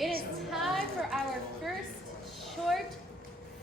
It is time for our first short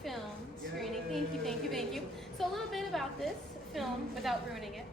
film screening. Thank you, thank you, thank you. So a little bit about this film without ruining it.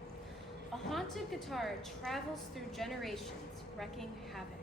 A haunted guitar travels through generations, wreaking havoc.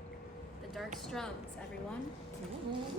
The Dark Strums, everyone.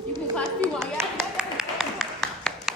You can clap if you want. Yeah.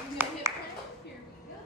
I'm gonna hit play. Here we go.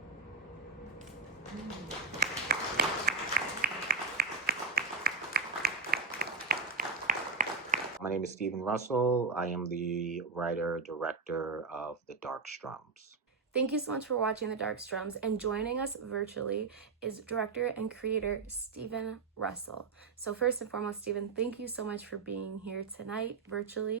My name is Stephen Russell. I am the writer director of The Dark Strums. Thank you so much for watching The Dark Strums, and joining us virtually is director and creator Stephen Russell. So first and foremost, Stephen, thank you so much for being here tonight virtually.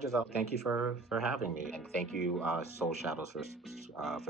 Giselle, thank you for having me, and thank you, Soul Shadows, for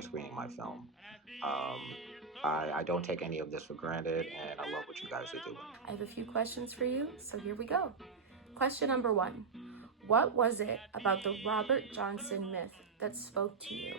screening my film. Um, I don't take any of this for granted, and I love what you guys are doing. I have a few questions for you, so here we go. Question number 1. What was it about the Robert Johnson myth that spoke to you?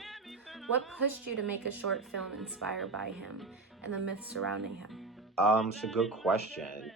What pushed you to make a short film inspired by him and the myths surrounding him? It's a good question.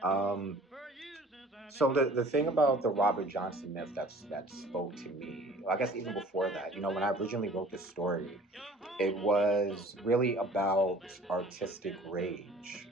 So the thing about the Robert Johnson myth that spoke to me, I guess even before that, when I originally wrote this story, it was really about artistic rage.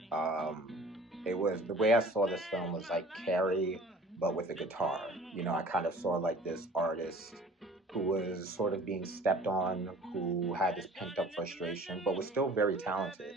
It was the way I saw this film was like Carrie, but with a guitar. I kind of saw like this artist who was sort of being stepped on, who had this pent up frustration, but was still very talented.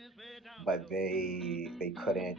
But they couldn't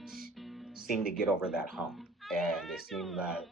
seem to get over that hump, and it seemed that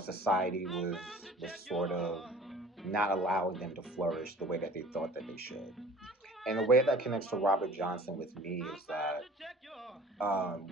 society was sort of not allowing them to flourish the way that they thought that they should. And the way that connects to Robert Johnson with me is that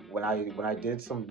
when I did some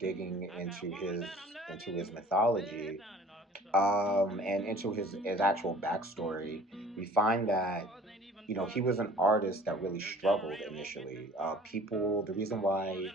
digging into his mythology, and into his actual backstory, we find that he was an artist that really struggled initially. The reason why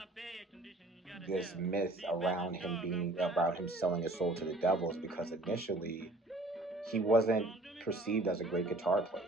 this myth around him selling his soul to the devil is because initially he wasn't perceived as a great guitar player.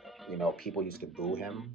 People used to boo him.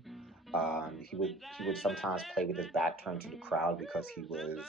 He would sometimes play with his back turned to the crowd because he was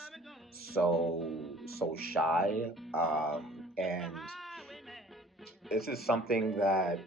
so shy. And this is something that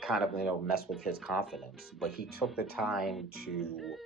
kind of messed with his confidence. But he took the time to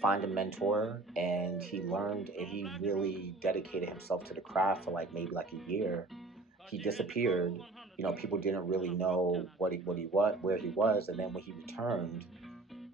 find a mentor, and he learned, and he really dedicated himself to the craft for like maybe like a year. He disappeared. People didn't really know where he was, and then when he returned,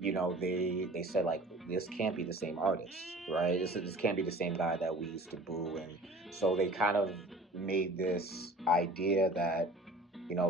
they said like this can't be the same artist, right? This can't be the same guy that we used to boo, and so they kind of made this idea that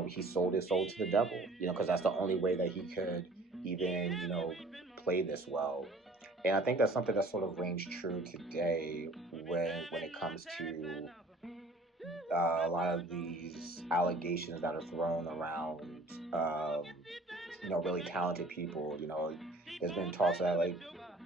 he sold his soul to the devil, because that's the only way that he could even play this well. And I think that's something that sort of reigns true today when it comes to a lot of these allegations that are thrown around, really talented people. There's been talks that like,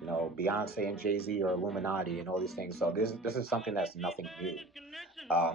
Beyonce and Jay-Z are Illuminati and all these things. So this is something that's nothing new.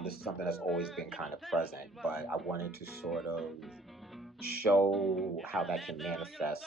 This is something that's always been kind of present, but I wanted to sort of show how that can manifest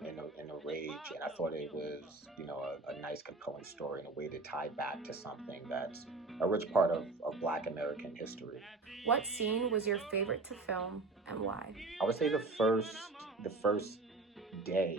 in a rage, and I thought it was a nice compelling story and a way to tie back to something that's a rich part of Black American history. What scene was your favorite to film and why? I would say the first day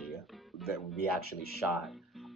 that we actually shot.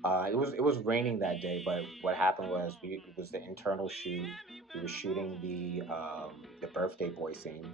It was raining that day, but what happened was it was the internal shoot. We were shooting the birthday boy scene,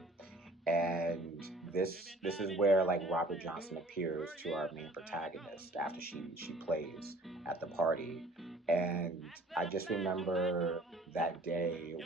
and this is where like Robert Johnson appears to our main protagonist after she plays at the party. And I just remember that day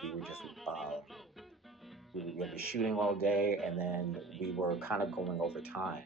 we were shooting all day, and then we were kind of going over time.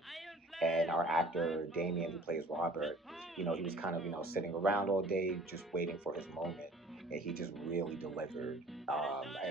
And our actor Damien, who plays Robert, he was kind of sitting around all day just waiting for his moment. and he just really delivered.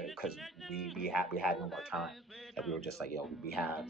Because we had no more time, and we were just like, yo, we have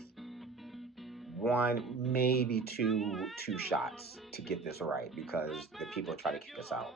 one, maybe two shots to get this right because the people try to kick us out.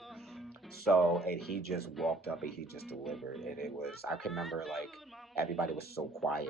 So, and he just walked up and he just delivered, and it was, I can remember like everybody was so quiet,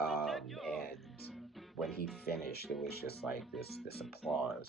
and when he finished, it was just like this applause.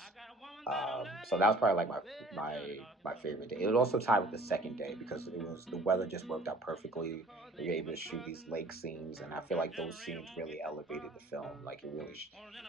So that was probably like my favorite day. It was also tied with the second day because it was the weather just worked out perfectly. We were able to shoot these lake scenes, and I feel like those scenes really elevated the film. Like it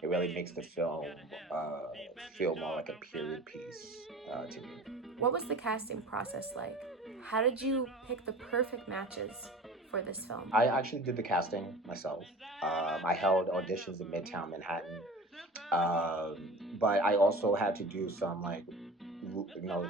really makes the film feel more like a period piece to me. What was the casting process like? How did you pick the perfect matches for this film? I actually did the casting myself. I held auditions in Midtown Manhattan, but I also had to do some like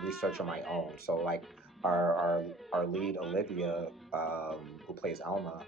research on my own. So like our our our lead Olivia, who plays Alma,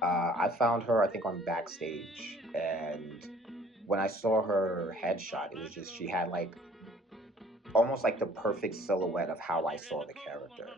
I found her I think on Backstage, and when I saw her headshot, it was just she had like almost like the perfect silhouette of how I saw the character.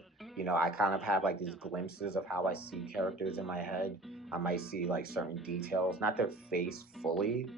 I kind of have like these glimpses of how I see characters in my head. I might see like certain details, not their face fully,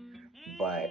but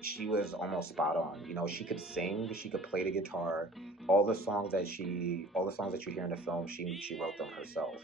she was almost spot on. She could sing, she could play the guitar. All the songs that you hear in the film, she wrote them herself.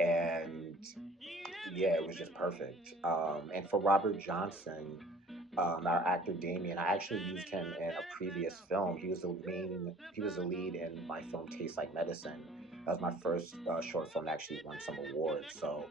And yeah, it was just perfect. And for Robert Johnson, our actor Damien, I actually used him in a previous film. He was the lead in my film Taste Like Medicine. That was my first short film that actually won some awards. So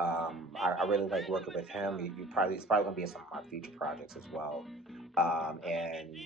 I really like working with him. He's probably gonna be in some of my future projects as well. And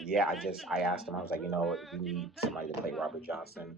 yeah, I asked him. I was like, we need somebody to play Robert Johnson.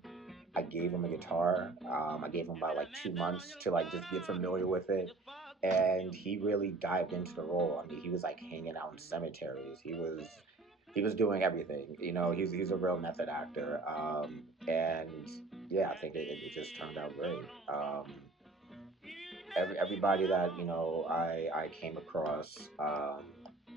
I gave him a guitar. I gave him about like 2 months to like just get familiar with it, and he really dived into the role. I mean, he was like hanging out in cemeteries. He was doing everything. He's a real method actor, and yeah, I think it just turned out great. Everybody that I came across,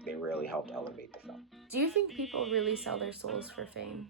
they really helped elevate the film. Do you think people really sell their souls for fame?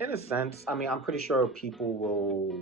In a sense, I mean, I'm pretty sure people will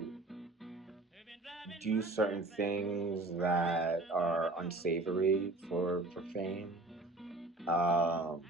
do certain things that are unsavory for fame. Um,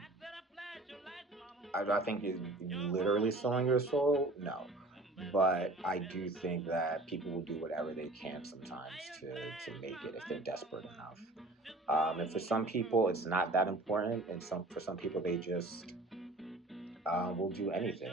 I think you literally selling your soul. No, but I do think that people will do whatever they can sometimes to make it if they're desperate enough. And for some people, it's not that important, and for some people, they just will do anything.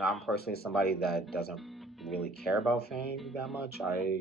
I'm personally somebody that doesn't really care about fame that much. I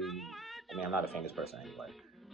mean, I'm not a famous person anyway,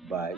but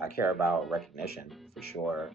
I care about recognition for sure.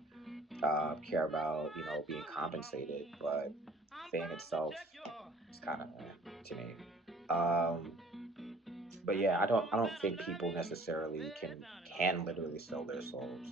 Care about being compensated, but fame itself is kind of to me. Um, but yeah, I don't think people necessarily can literally sell their souls,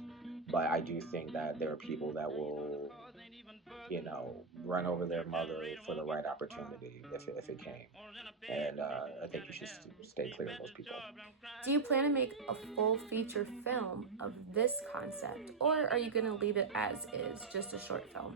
but I do think that there are people that will run over their mother for the right opportunity if it came. And I think you should stay clear of those people. Do you plan to make a full feature film of this concept, or are you going to leave it as is, just a short film?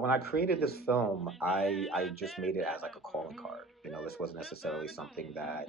When I created this film, I just made it as like a calling card. This wasn't necessarily something that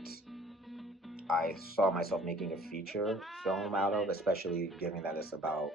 I saw myself making a feature film out of, especially given that it's about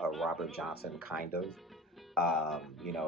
a Robert Johnson kind of.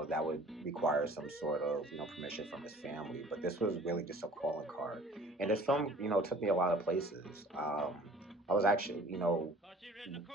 That would require some sort of, permission from his family. But this was really just a calling card. And this film, took me a lot of places. I was actually, you know,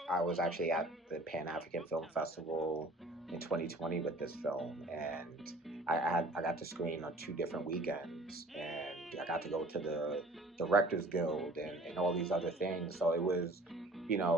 I was actually at the Pan African Film Festival in 2020 with this film, and I got to screen on 2 different weekends, and I got to go to the Directors Guild and all these other things. So it was,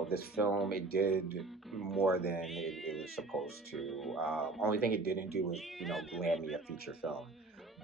this film, it did more than it was supposed to. Only thing it didn't do was land me a feature film.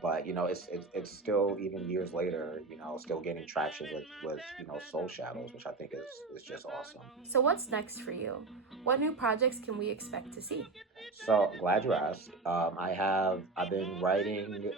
But it's still, even years later, still getting traction with Soul Shadows, which I think is just awesome. So, what's next for you? What new projects can we expect to see? So glad you asked. I've been writing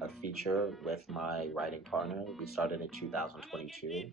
a feature with my writing partner. We started in 2022,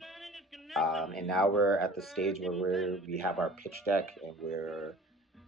and now we're at the stage where we have our pitch deck, and we're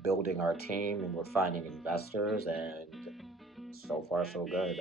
building our team and we're finding investors, and so far so good.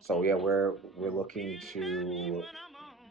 So yeah, we're looking to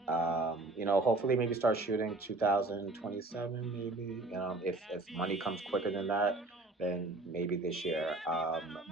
hopefully maybe start shooting 2027, maybe. If money comes quicker than that, then maybe this year.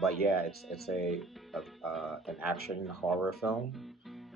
But yeah, it's an action horror film.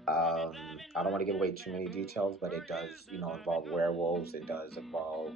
I don't want to give away too many details, but it does, involve werewolves. It does involve,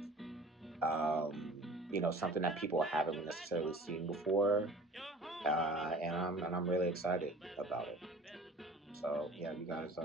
something that people haven't necessarily seen before, and I'm really excited about it. So yeah, you guys,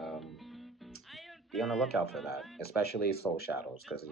be on the lookout for that, especially Soul Shadows, because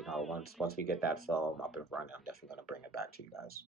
once we get that film up and running, I'm definitely gonna bring it back to you guys.